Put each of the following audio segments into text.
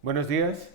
Buenos días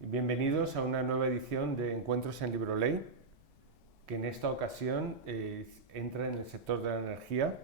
y bienvenidos a una nueva edición de Encuentros en Libroley, que en esta ocasión entra en el sector de la energía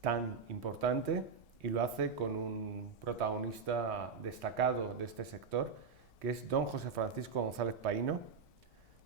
tan importante y lo hace con un protagonista destacado de este sector, que es don José Francisco González Paíno,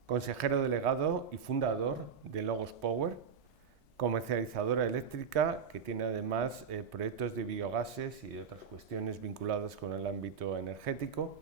consejero delegado y fundador de Logos Power, comercializadora eléctrica que tiene además proyectos de biogases y de otras cuestiones vinculadas con el ámbito energético,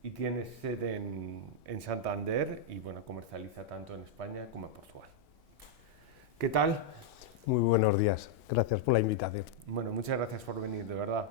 y tiene sede en Santander y bueno, comercializa tanto en España como en Portugal. ¿Qué tal? Muy buenos días, gracias por la invitación. Bueno, muchas gracias por venir, de verdad.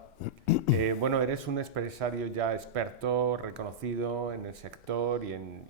Bueno, eres un empresario ya experto, reconocido en el sector y en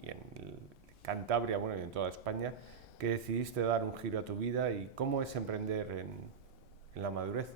Cantabria, bueno, y en toda España, que decidiste dar un giro a tu vida. ¿Y cómo es emprender en la madurez?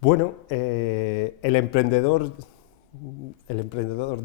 Bueno, el emprendedor,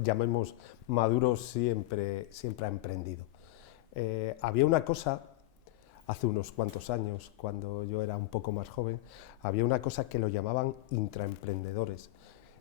llamemos maduro, siempre ha emprendido. Había una cosa, hace unos cuantos años, cuando yo era un poco más joven, había una cosa que lo llamaban intraemprendedores.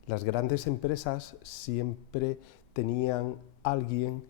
Las grandes empresas siempre tenían alguien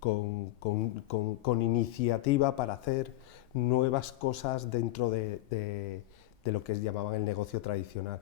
con iniciativa para hacer nuevas cosas dentro de lo que llamaban el negocio tradicional.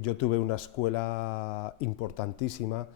Yo tuve una escuela importantísima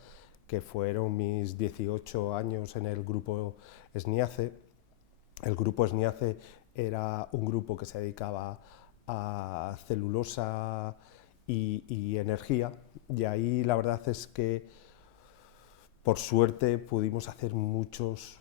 que fueron mis 18 años en el grupo SNIACE. El grupo SNIACE era un grupo que se dedicaba a celulosa y energía, y ahí la verdad es que por suerte pudimos hacer muchos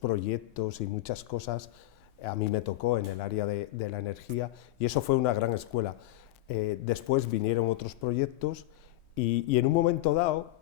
proyectos y muchas cosas. A mí me tocó en el área de la energía y eso fue una gran escuela. Después vinieron otros proyectos y en un momento dado,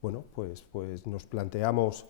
bueno, pues nos planteamos,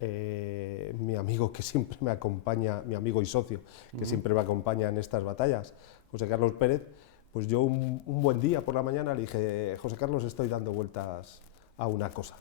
mi amigo que siempre me acompaña, mi amigo y socio, que siempre me acompaña en estas batallas, José Carlos Pérez, pues yo un buen día por la mañana le dije: José Carlos, estoy dando vueltas a una cosa.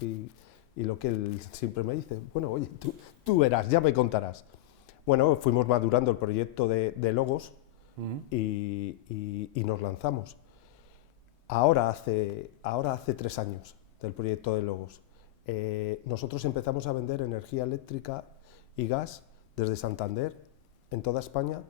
Y lo que él siempre me dice: bueno, oye, tú verás, ya me contarás. Bueno, fuimos madurando el proyecto de Logos y nos lanzamos. Ahora hace 3 años del proyecto de Logos. Nosotros empezamos a vender energía eléctrica y gas desde Santander, en toda España,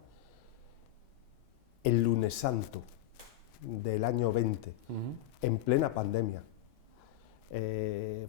el lunes santo del año 20, en plena pandemia.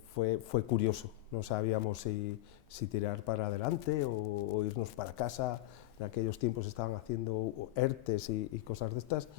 Fue curioso, no sabíamos si tirar para adelante o irnos para casa. En aquellos tiempos estaban haciendo ERTES y cosas de estas,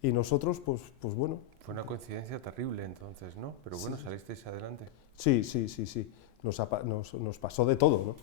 y nosotros, pues bueno. Fue una coincidencia terrible entonces, ¿no? Pero bueno, Sí, salisteis adelante. sí. Nos pasó de todo, ¿no?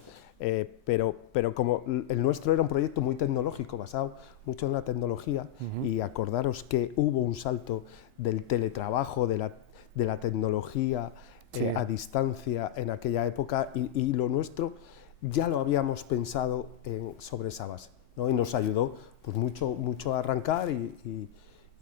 Pero como el nuestro era un proyecto muy tecnológico, basado mucho en la tecnología, y acordaros que hubo un salto del teletrabajo, de la tecnología Sí. a distancia en aquella época, y lo nuestro ya lo habíamos pensado sobre esa base, ¿no? Y nos ayudó pues mucho a arrancar y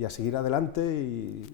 a seguir adelante,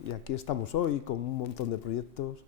y aquí estamos hoy con un montón de proyectos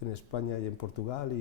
en España y en Portugal,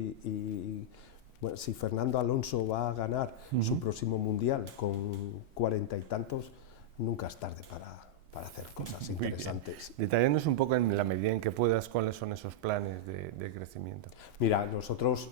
bueno, si Fernando Alonso va a ganar su próximo mundial con 40 y tantos, nunca es tarde para hacer cosas interesantes. Detallarnos un poco en la medida en que puedas cuáles son esos planes de crecimiento. Mira, nosotros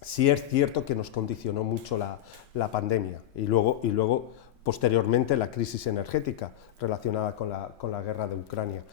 sí es cierto que nos condicionó mucho la pandemia y luego posteriormente la crisis energética relacionada con la guerra de Ucrania.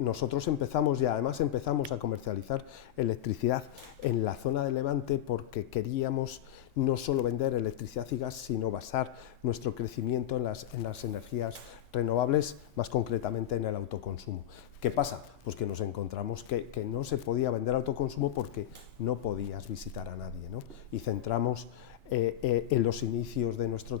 Nosotros empezamos a comercializar electricidad en la zona de Levante porque queríamos no solo vender electricidad y gas, sino basar nuestro crecimiento en las energías renovables, más concretamente en el autoconsumo. ¿Qué pasa? Pues que nos encontramos que no se podía vender autoconsumo porque no podías visitar a nadie, ¿no? Y centramos en los inicios de nuestro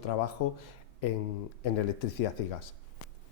trabajo en electricidad y gas.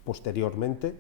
Posteriormente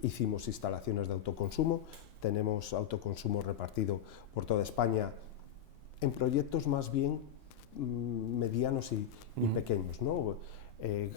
hicimos instalaciones de autoconsumo, tenemos autoconsumo repartido por toda España en proyectos más bien medianos y pequeños, ¿no?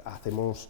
Hacemos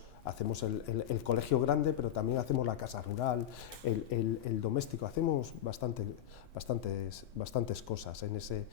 el colegio grande, pero también hacemos la casa rural, el doméstico, hacemos bastantes cosas en ese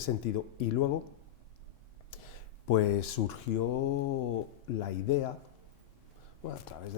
sentido. Y luego pues surgió la idea, bueno, a través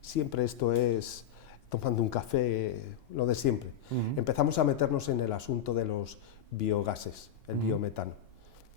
siempre esto es tomando un café, lo de siempre. Empezamos a meternos en el asunto de los biogases, el biometano.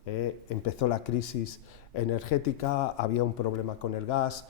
Empezó la crisis energética, había un problema con el gas,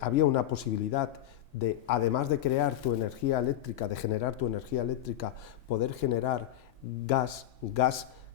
había una posibilidad de, además de crear tu energía eléctrica, de generar tu energía eléctrica, poder generar gas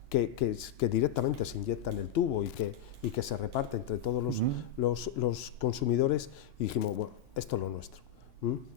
que directamente se inyecta en el tubo y que se reparte entre todos los consumidores, y dijimos, bueno, esto es lo nuestro.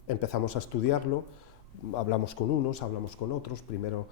Empezamos a estudiarlo, hablamos con unos, hablamos con otros, primero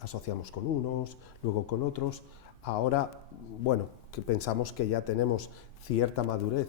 asociamos con unos, luego con otros. Ahora, bueno, que pensamos que ya tenemos cierta madurez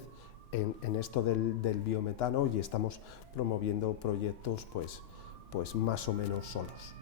en esto del biometano y estamos promoviendo proyectos pues más o menos solos.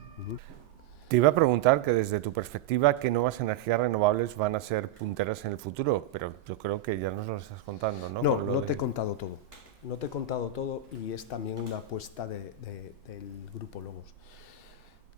Te iba a preguntar que desde tu perspectiva, ¿qué nuevas energías renovables van a ser punteras en el futuro? Pero yo creo que ya nos lo estás contando, ¿no? No te he contado todo. No te he contado todo, y es también una apuesta del Grupo Logos.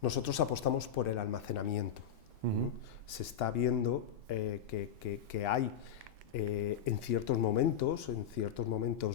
Nosotros apostamos por el almacenamiento. Se está viendo que hay en ciertos momentos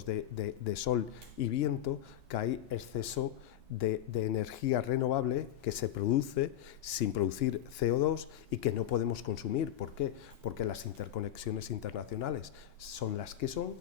de sol y viento, que hay exceso de energía renovable que se produce sin producir CO2 y que no podemos consumir. ¿Por qué? Porque las interconexiones internacionales son las que son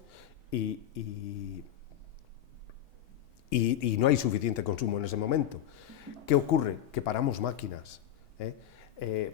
y no hay suficiente consumo en ese momento. ¿Qué ocurre? Que paramos máquinas.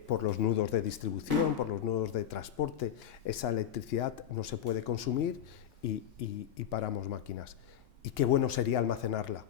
Por los nudos de distribución, por los nudos de transporte, esa electricidad no se puede consumir y paramos máquinas. Y qué bueno sería almacenarla.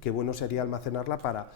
Qué bueno sería almacenarla para,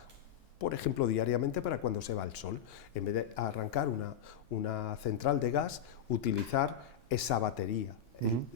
por ejemplo, diariamente, para cuando se va el sol. En vez de arrancar una central de gas, utilizar esa batería.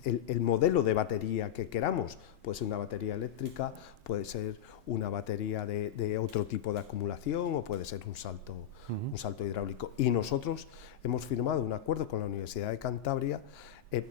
El modelo de batería que queramos, puede ser una batería eléctrica, puede ser una batería de otro tipo de acumulación, o puede ser un salto hidráulico. Y nosotros hemos firmado un acuerdo con la Universidad de Cantabria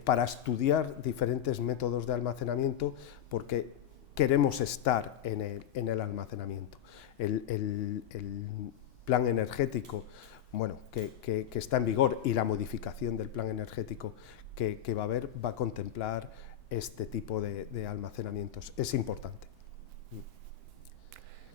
para estudiar diferentes métodos de almacenamiento, porque queremos estar en el almacenamiento. El plan energético, bueno, que está en vigor, y la modificación del plan energético que va a haber, va a contemplar este tipo de almacenamientos. Es importante.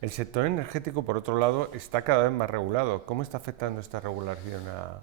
El sector energético, por otro lado, está cada vez más regulado. ¿Cómo está afectando esta regulación a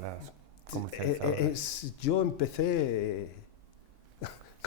las comercializadoras? Yo empecé,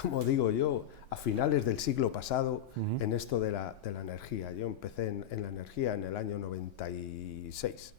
como digo yo, a finales del siglo pasado en esto de la energía. Yo empecé en la energía en el año 96.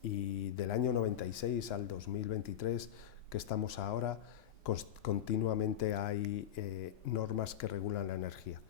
Y del año 96 al 2023, que estamos ahora, continuamente hay normas que regulan la energía.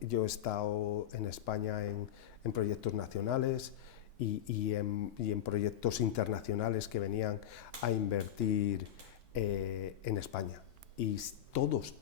Yo he estado en España en proyectos nacionales y en proyectos internacionales que venían a invertir en España. Y todos,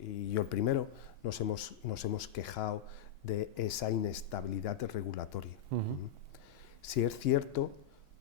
y yo el primero, nos hemos quejado de esa inestabilidad regulatoria. Si es cierto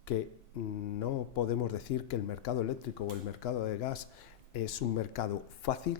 que no podemos decir que el mercado eléctrico o el mercado de gas es un mercado fácil,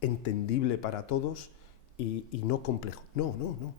entendible para todos y no complejo. No.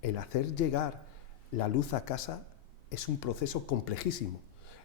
El hacer llegar la luz a casa es un proceso complejísimo.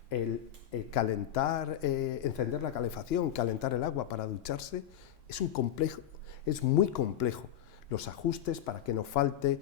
El calentar, encender la calefacción, calentar el agua para ducharse, es muy complejo. Los ajustes para que no falte,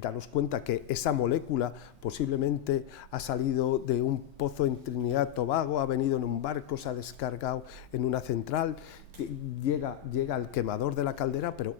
daros cuenta que esa molécula posiblemente ha salido de un pozo en Trinidad y Tobago, ha venido en un barco, se ha descargado en una central, llega al quemador de la caldera, pero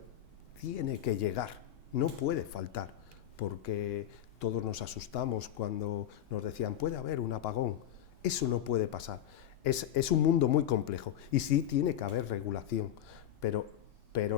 tiene que llegar, no puede faltar, porque todos nos asustamos cuando nos decían puede haber un apagón. Eso no puede pasar. Es un mundo muy complejo y sí tiene que haber regulación, pero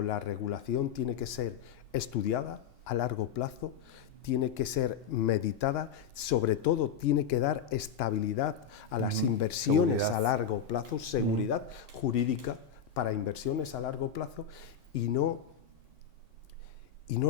la regulación tiene que ser estudiada a largo plazo, tiene que ser meditada, sobre todo tiene que dar estabilidad a las inversiones a largo plazo, seguridad jurídica para inversiones a largo plazo, y no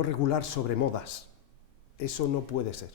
regular sobre modas. Eso no puede ser.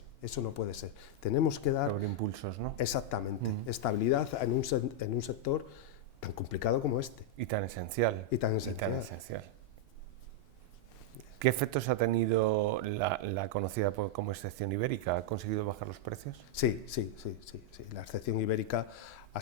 Tenemos que dar... Sobre impulsos, ¿no? Exactamente. Estabilidad en un sector tan complicado como este. Y tan esencial. Y tan esencial. ¿Qué efectos ha tenido la conocida como excepción ibérica? ¿Ha conseguido bajar los precios? Sí. La excepción ibérica ha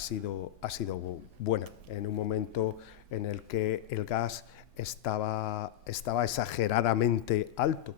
sido buena, en un momento en el que el gas estaba exageradamente alto.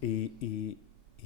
Y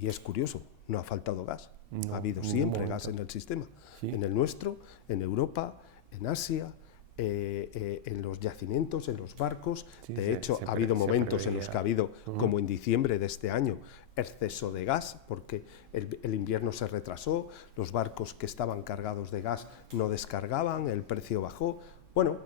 es curioso, no ha faltado gas, ha habido siempre gas en el sistema, en el nuestro, en Europa, en Asia, en los yacimientos, en los barcos. De hecho, ha habido momentos en los que ha habido, como en diciembre de este año, exceso de gas, porque el invierno se retrasó, los barcos que estaban cargados de gas no descargaban, el precio bajó. Bueno,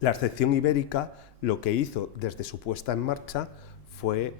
la excepción ibérica lo que hizo desde su puesta en marcha fue,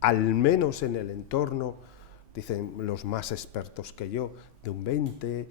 al menos en el entorno, dicen los más expertos que yo, de un 20%,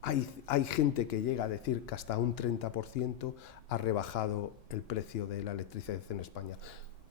hay gente que llega a decir que hasta un 30% ha rebajado el precio de la electricidad en España.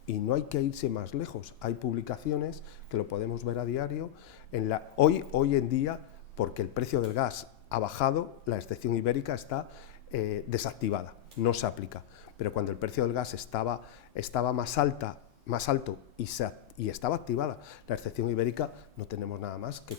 Y no hay que irse más lejos, hay publicaciones que lo podemos ver a diario. Hoy en día, porque el precio del gas ha bajado, la excepción ibérica está desactivada, no se aplica. Pero cuando el precio del gas estaba más alto y estaba activada la excepción ibérica, no tenemos nada más que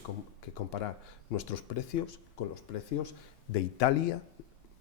comparar nuestros precios con los precios de Italia,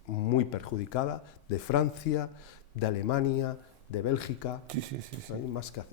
muy perjudicada, de Francia, de Alemania, de Bélgica. Sí. No hay más que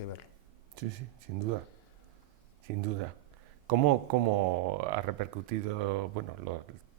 verlo. Sí, sin duda. Sin duda. ¿Cómo ha repercutido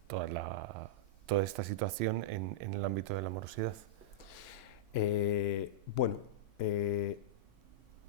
toda esta situación en el ámbito de la morosidad?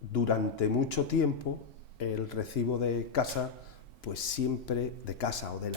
Durante mucho tiempo el recibo de casa, pues siempre de casa o de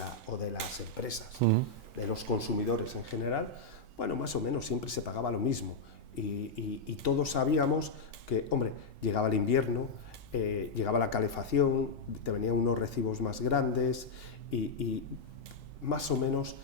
las empresas, de los consumidores en general, bueno, más o menos siempre se pagaba lo mismo. Y todos sabíamos que, hombre, llegaba el invierno, llegaba la calefacción, te venían unos recibos más grandes y más o menos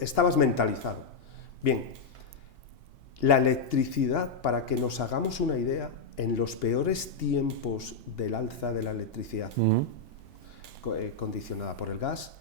estabas mentalizado. Bien, la electricidad, para que nos hagamos una idea, en los peores tiempos del alza de la electricidad condicionada por el gas,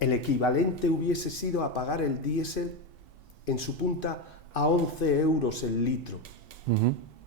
el equivalente hubiese sido a pagar el diésel en su punta a 11 euros el litro.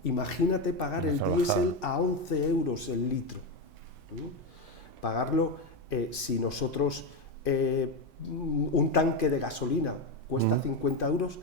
Imagínate pagar el diésel a 11 euros el litro. Pagarlo, si nosotros, un tanque de gasolina cuesta 50 euros,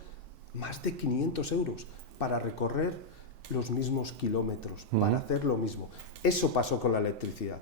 más de 500 euros para recorrer los mismos kilómetros, para hacer lo mismo. Eso pasó con la electricidad.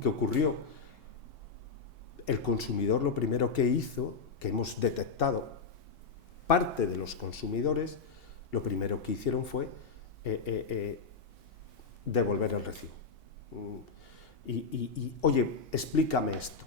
¿Qué ocurrió? El consumidor lo primero que hizo, que hemos detectado, parte de los consumidores, lo primero que hicieron fue devolver el recibo. Oye, explícame esto.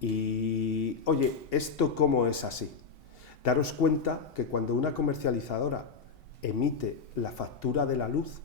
Y, oye, ¿esto cómo es así? Daros cuenta que cuando una comercializadora emite la factura de la luz,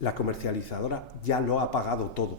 la comercializadora ya lo ha pagado todo.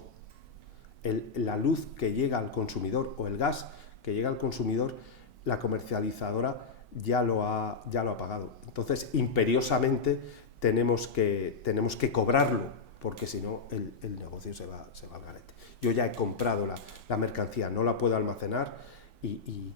La luz que llega al consumidor o el gas que llega al consumidor, la comercializadora ya lo ha pagado. Entonces, imperiosamente tenemos que cobrarlo, porque si no el negocio se va al garete. Yo ya he comprado la mercancía, no la puedo almacenar y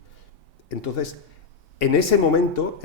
entonces, en ese momento,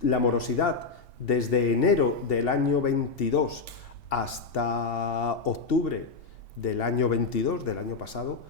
la morosidad, desde enero del año 22 hasta octubre del año 22, del año pasado,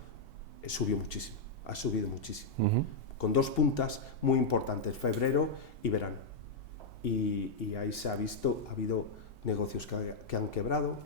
subió muchísimo, ha subido muchísimo, con dos puntas muy importantes, febrero y verano. Y ahí ha habido negocios que han quebrado,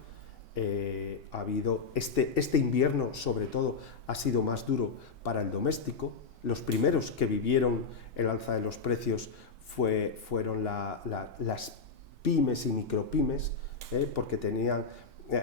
ha habido, este invierno sobre todo ha sido más duro para el doméstico. Los primeros que vivieron el alza de los precios fueron las pymes y micropymes, porque tenían,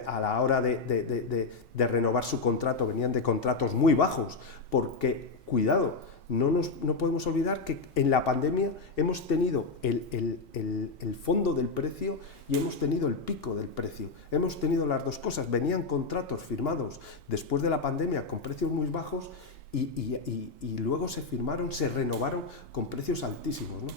a la hora de renovar su contrato, venían de contratos muy bajos, porque, cuidado, no podemos olvidar que en la pandemia hemos tenido el fondo del precio y hemos tenido el pico del precio. Hemos tenido las dos cosas. Venían contratos firmados después de la pandemia con precios muy bajos y luego se renovaron con precios altísimos, ¿no?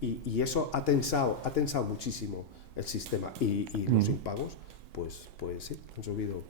Y eso ha tensado muchísimo el sistema. Y los impagos, pues sí, han subido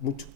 mucho.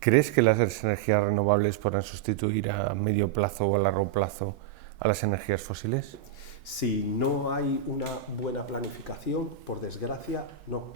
¿Crees que las energías renovables podrán sustituir a medio plazo o a largo plazo a las energías fósiles? Si no hay una buena planificación, por desgracia, no.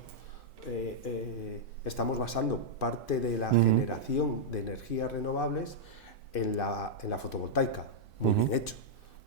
Estamos basando parte de la generación de energías renovables en la fotovoltaica. Muy bien hecho,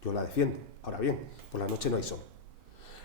yo la defiendo. Ahora bien, por la noche no hay sol.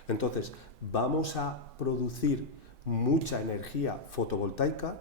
Entonces, vamos a producir mucha energía fotovoltaica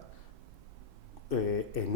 en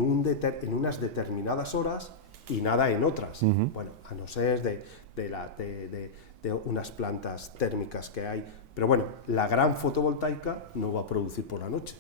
unas determinadas horas y nada en otras. Bueno, a no ser de unas plantas térmicas que hay. Pero bueno, la gran fotovoltaica no va a producir por la noche,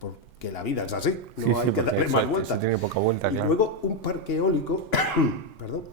porque la vida es así, no hay que darle más vueltas. Tiene poca vuelta, y claro. luego un parque eólico, perdón,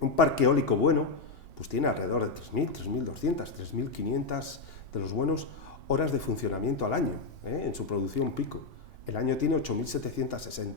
un parque eólico bueno, pues tiene alrededor de 3.000, 3.200, 3.500 de los buenos horas de funcionamiento al año, en su producción pico. El año tiene 8.760.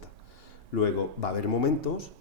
Luego va a haber momentos,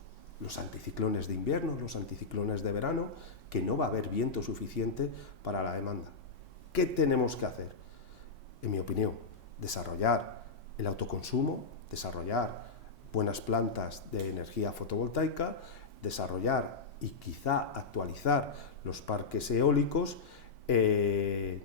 los anticiclones de invierno, los anticiclones de verano, que no va a haber viento suficiente para la demanda. ¿Qué tenemos que hacer? En mi opinión, desarrollar el autoconsumo, desarrollar buenas plantas de energía fotovoltaica, desarrollar y quizá actualizar los parques eólicos y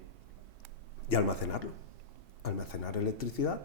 almacenarlo, almacenar electricidad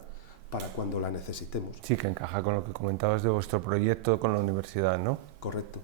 para cuando la necesitemos. Sí, que encaja con lo que comentabas de vuestro proyecto con la universidad, ¿no? Correcto.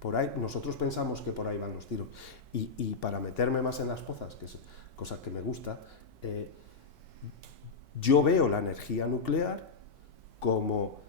Por ahí, nosotros pensamos que por ahí van los tiros. Y para meterme más en las pozas, que es cosa que me gusta, yo veo la energía nuclear como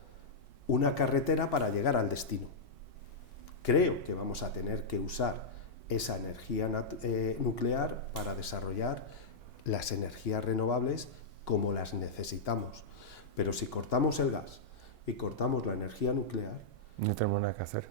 una carretera para llegar al destino. Creo que vamos a tener que usar esa energía nuclear para desarrollar las energías renovables como las necesitamos. Pero si cortamos el gas y cortamos la energía nuclear, no tenemos nada que hacer.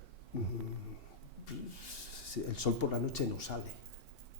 El sol por la noche no sale.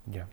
Ya.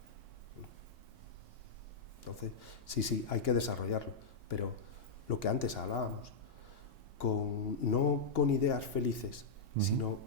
Entonces, sí, hay que desarrollarlo. Pero lo que antes hablábamos, no con ideas felices, sino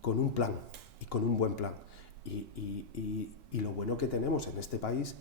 con un plan y con un buen plan. Y lo bueno que tenemos en este país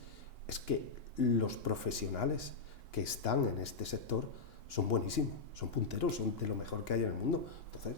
es que los profesionales que están en este sector son buenísimos, son punteros, son de lo mejor que hay en el mundo. Entonces,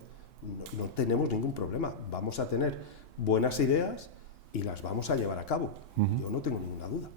no tenemos ningún problema. Vamos a tener buenas ideas y las vamos a llevar a cabo. Yo no tengo ninguna duda.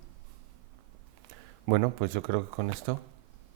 Bueno, pues yo creo que con esto,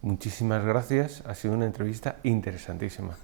muchísimas gracias. Ha sido una entrevista interesantísima.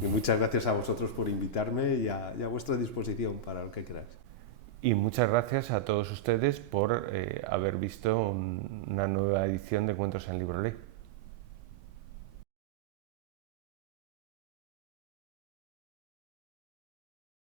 Y muchas gracias a vosotros por invitarme y a vuestra disposición para lo que queráis. Y muchas gracias a todos ustedes por haber visto una nueva edición de Encuentros en LibroLey.